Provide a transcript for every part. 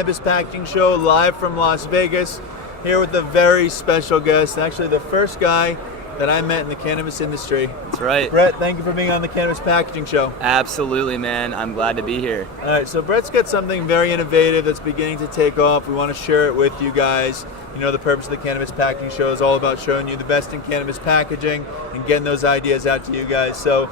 Cannabis Packaging Show live from Las Vegas, here with a very special guest, actually the first guy that I met in the cannabis industry. That's right. Brett, thank you for being on the Cannabis Packaging Show. Absolutely, man. I'm glad to be here. All right, so Brett's got something very innovative that's beginning to take off. We want to share it with you guys. You know, the purpose of the Cannabis Packaging Show is all about showing you the best in cannabis packaging and getting those ideas out to you guys. So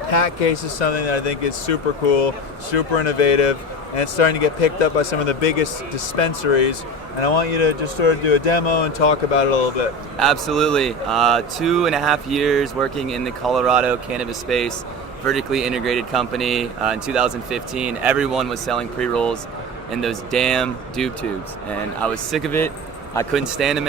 PAQ case is something that I think is super cool, super innovative, and it's starting to get picked up by some of the biggest dispensaries. And I want you to just sort of do a demo and talk about it a little bit. Absolutely. 2.5 years working in the Colorado cannabis space, vertically integrated company. In 2015, everyone was selling pre-rolls in those damn doob tubes, and I was sick of it. I couldn't stand them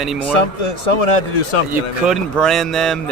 anymore. Someone had to do something. You couldn't brand them.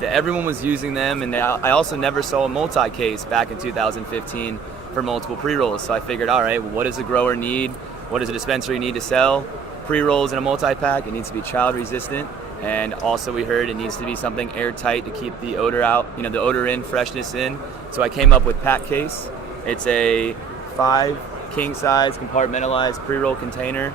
Everyone was using them, and I also never saw a multi-case back in 2015 for multiple pre-rolls. So I figured, all right, well, what does a grower need? What does a dispensary need to sell? Pre-rolls in a multi-pack. It needs to be child resistant, and also we heard it needs to be something airtight to keep the odor out, the odor in, freshness in. So I came up with PAQ case. It's a 5 king size compartmentalized pre-roll container.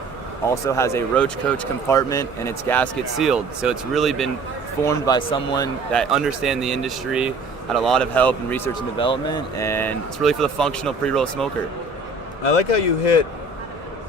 Also has a roach coach compartment, and it's gasket sealed. So it's really been formed by someone that understands the industry, had a lot of help in research and development, and it's really for the functional pre-roll smoker. I like how you hit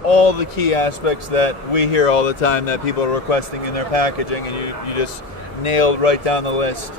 all the key aspects that we hear all the time that people are requesting in their packaging, and you just nailed right down the list.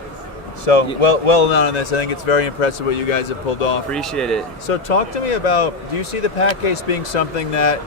So well done on this. I think it's very impressive what you guys have pulled off. Appreciate it. So talk to me about, do you see the PAQ case being something that,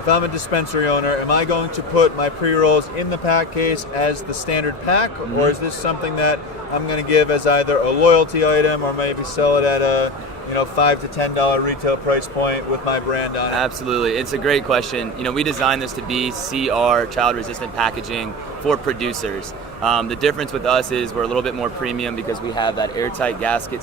if I'm a dispensary owner, am I going to put my pre-rolls in the PAQ case as the standard pack, or is this something that I'm going to give as either a loyalty item or maybe sell it at a $5 to $10 retail price point with my brand on it? Absolutely. It's a great question. We designed this to be CR, child-resistant packaging for producers. The difference with us is we're a little bit more premium because we have that airtight gasket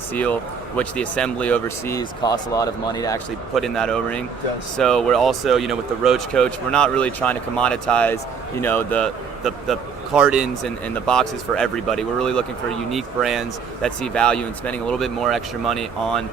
seal, which the assembly overseas costs a lot of money to actually put in that O-ring. So we're also, with the roach coach, we're not really trying to commoditize, the cartons and the boxes for everybody. We're really looking for unique brands that see value in spending a little bit more extra money on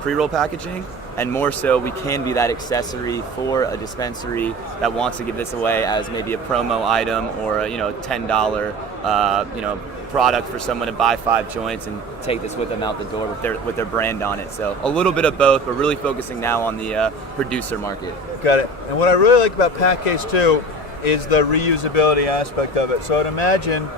pre-roll packaging, and more so we can be that accessory for a dispensary that wants to give this away as maybe a promo item or a $10 product for someone to buy 5 joints and take this with them out the door with their brand on it. So a little bit of both, but really focusing now on the producer market. Got it. And what I really like about PAQ case too is the reusability aspect of it. So I'd imagine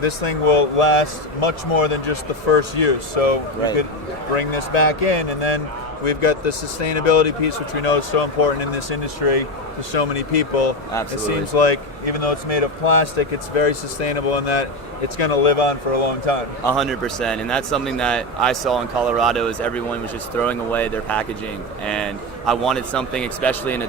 this thing will last much more than just the first use. So you could bring this back in, and then we've got the sustainability piece, which we know is so important in this industry to so many people. Absolutely. It seems like even though it's made of plastic, it's very sustainable in that it's going to live on for a long time. 100%, and that's something that I saw in Colorado is everyone was just throwing away their packaging, and I wanted something, especially in a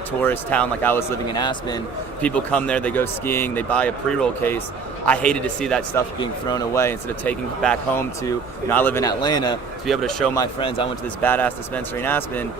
tourist town like I was living in Aspen. People come there, they go skiing, they buy a pre-roll case. I hated to see that stuff being thrown away instead of taking it back home to, I live in Atlanta, to be able to show my friends I went to this badass dispensary in Aspen.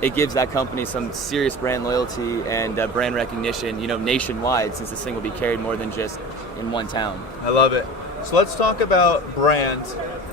It gives that company some serious brand loyalty and brand recognition, nationwide, since this thing will be carried more than just in one town. I love it. So let's talk about brand,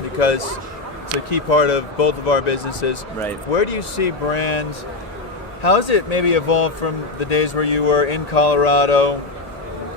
because it's a key part of both of our businesses. Right. Where do you see brand? How has it maybe evolved from the days where you were in Colorado?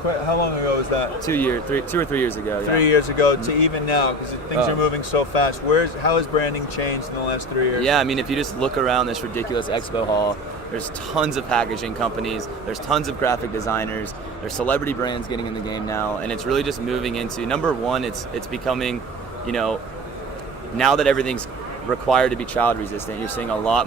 How long ago was that? 2 or 3 years ago. 3 years ago to even now, because things are moving so fast. How has branding changed in the last 3 years? Yeah, if you just look around this ridiculous expo hall, there's tons of packaging companies, there's tons of graphic designers, there's celebrity brands getting in the game now, and it's really just moving into, number one, it's becoming, now that everything's required to be child resistant, you're seeing a lot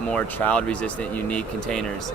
more child resistant unique containers.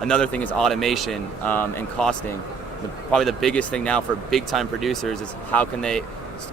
Another thing is automation and costing. Probably the biggest thing now for big time producers is how can they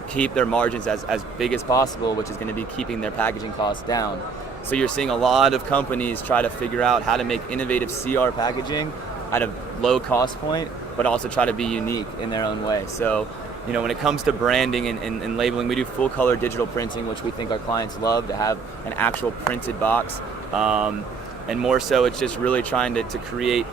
keep their margins as big as possible, which is going to be keeping their packaging costs down. So you're seeing a lot of companies try to figure out how to make innovative CR packaging at a low cost point, but also try to be unique in their own way. So, when it comes to branding and labeling, we do full color digital printing, which we think our clients love, to have an actual printed box. And more so, it's just really trying to create,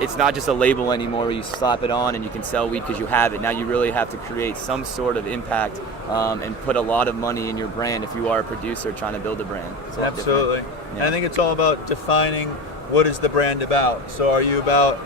it's not just a label anymore where you slap it on and you can sell weed because you have it. Now you really have to create some sort of impact and put a lot of money in your brand if you are a producer trying to build a brand. Absolutely. Yeah. And I think it's all about defining what is the brand about? So are you about,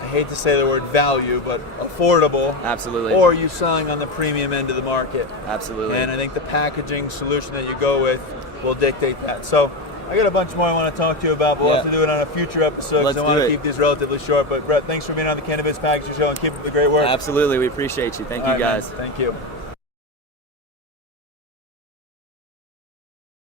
I hate to say the word value, but affordable? Absolutely. Or are you selling on the premium end of the market? Absolutely. And I think the packaging solution that you go with will dictate that. So I got a bunch more I want to talk to you about, but we'll have to do it on a future episode because I want to keep these relatively short. But Brett, thanks for being on the Cannabis Packaging Show and keep up the great work. Absolutely. We appreciate you. Thank you, guys. Man. Thank you.